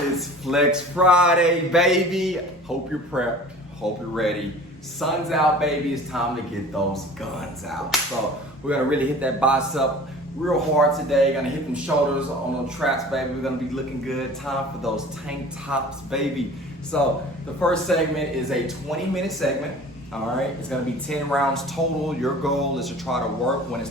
It's Flex Friday, baby. Hope you're prepped. Hope you're ready. Sun's out, baby. It's time to get those guns out. So we're gonna really hit that bicep real hard today. Gonna hit them shoulders on those traps, baby. We're gonna be looking good. Time for those tank tops, baby. So the first segment is a 20-minute segment. All right, it's gonna be 10 rounds total. Your goal is to try to work when it's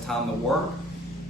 time to work,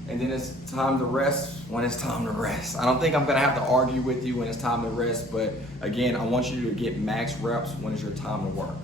and then it's time to rest when it's time to rest. I don't think I'm gonna have to argue with you when it's time to rest, but again, I want you to get max reps when it's your time to work.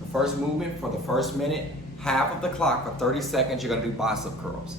The first movement for the first minute, half of the clock for 30 seconds, you're gonna do bicep curls.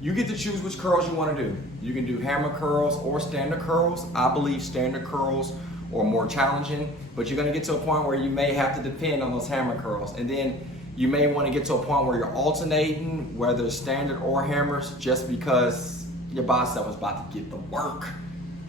You get to choose which curls you wanna do. You can do hammer curls or standard curls. I believe standard curls are more challenging, but you're gonna get to a point where you may have to depend on those hammer curls. And then you may wanna get to a point where you're alternating, whether it's standard or hammers, just because your bicep is about to get the work.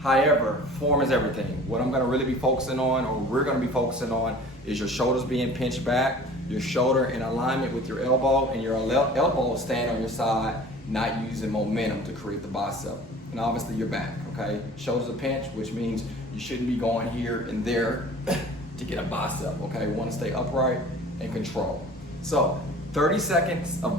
However, form is everything. What I'm gonna really be focusing on, or we're gonna be focusing on, is your shoulders being pinched back, your shoulder in alignment with your elbow, and your elbow staying on your side, not using momentum to create the bicep. And obviously your back, okay? Shoulders are pinched, which means you shouldn't be going here and there to get a bicep, okay? We wanna stay upright and control. So 30 seconds of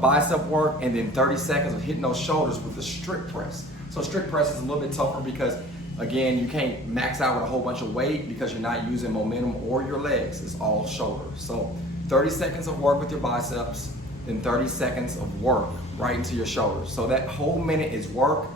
bicep work and then 30 seconds of hitting those shoulders with the strict press. So strict press is a little bit tougher because, again, you can't max out with a whole bunch of weight because you're not using momentum or your legs. It's all shoulders. So 30 seconds of work with your biceps, then 30 seconds of work right into your shoulders. So that whole minute is work,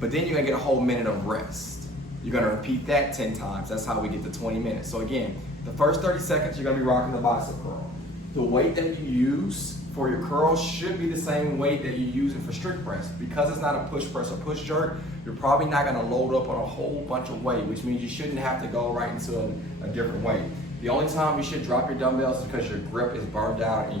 but then you're gonna get a whole minute of rest. You're gonna repeat that 10 times. That's how we get to 20 minutes. So again, the first 30 seconds, you're gonna be rocking the bicep curl. The weight that you use for your curls should be the same weight that you're using for strict press. Because it's not a push press or push jerk, you're probably not gonna load up on a whole bunch of weight, which means you shouldn't have to go right into a different weight. The only time you should drop your dumbbells is because your grip is burned out and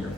your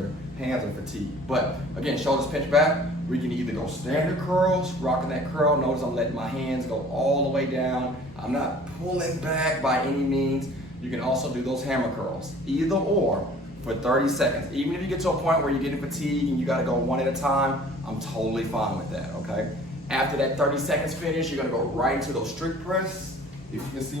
hands are fatigued. But again, shoulders pinched back, we can either go standard curls, rocking that curl. Notice I'm letting my hands go all the way down. I'm not pulling back by any means. You can also do those hammer curls, either or, for 30 seconds. Even if you get to a point where you're getting fatigued and you gotta go one at a time, I'm totally fine with that, okay? After that 30 seconds finish, you're gonna go right into those strict press. If you can see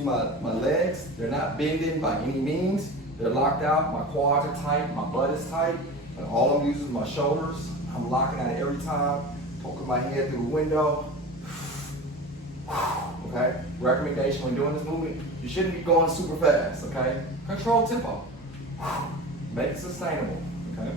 my legs, they're not bending by any means. They're locked out, my quads are tight, my butt is tight, and all I'm using is my shoulders. I'm locking out every time, poking my head through the window. Okay? Recommendation when doing this movement, you shouldn't be going super fast, okay? Control tempo. Make it sustainable, okay?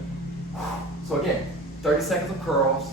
So again, 30 seconds of curls,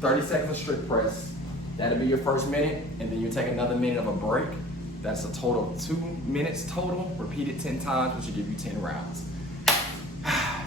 30 seconds of strict press. That'll be your first minute, and then you take another minute of a break. That's a total of 2 minutes total. Repeat it 10 times, which will give you 10 rounds.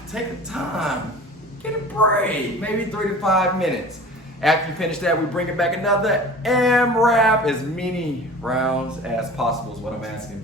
Take the time, get a break, maybe 3 to 5 minutes. After you finish that, we bring it back another AMRAP, as many rounds as possible is what I'm asking.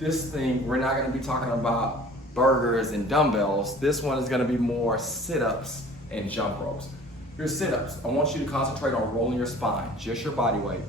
This thing, we're not gonna be talking about burgers and dumbbells. This one is gonna be more sit-ups and jump ropes. Your sit-ups, I want you to concentrate on rolling your spine, just your body weight.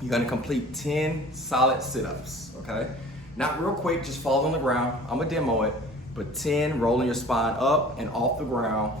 You're gonna complete 10 solid sit-ups, okay? Not real quick, just fall on the ground. I'm gonna demo it, but 10 rolling your spine up and off the ground,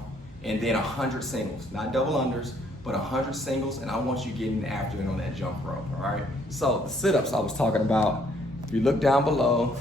and then 100 singles, not double unders, but 100 singles, and I want you getting after it on that jump rope, all right? So the sit-ups I was talking about, if you look down below,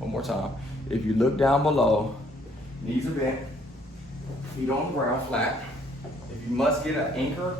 one more time. If you look down below, knees are bent, feet on the ground flat. If you must get an anchor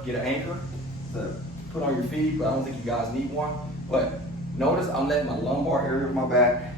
to put on your feet, but I don't think you guys need one. But notice I'm letting my lumbar area of my back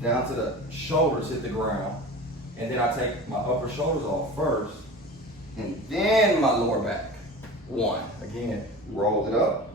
down to the shoulders hit the ground. And then I take my upper shoulders off first, and then my lower back. 1, again, roll it up,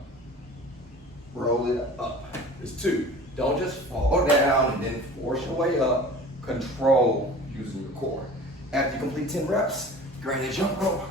roll it up. There's 2. Don't just fall down and then force your way up. Control using your core. After you complete 10 reps, grab that jump rope.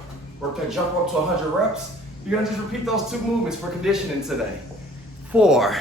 Work that jump rope to 100 reps. You're gonna just repeat those 2 movements for conditioning today. 4,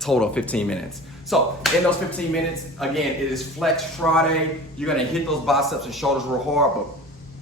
total 15 minutes. So in those 15 minutes, again, it is Flex Friday. You're gonna hit those biceps and shoulders real hard, but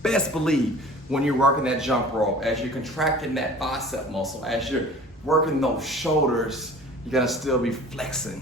best believe when you're working that jump rope, as you're contracting that bicep muscle, as you're working those shoulders, you're gonna still be flexing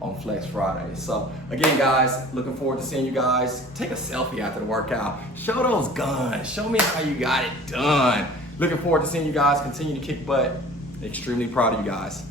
on Flex Friday. So again, guys, looking forward to seeing you guys. Take a selfie after the workout. Show those guns. Show me how you got it done. Looking forward to seeing you guys continue to kick butt Extremely proud of you guys.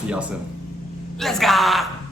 See y'all soon. Let's go!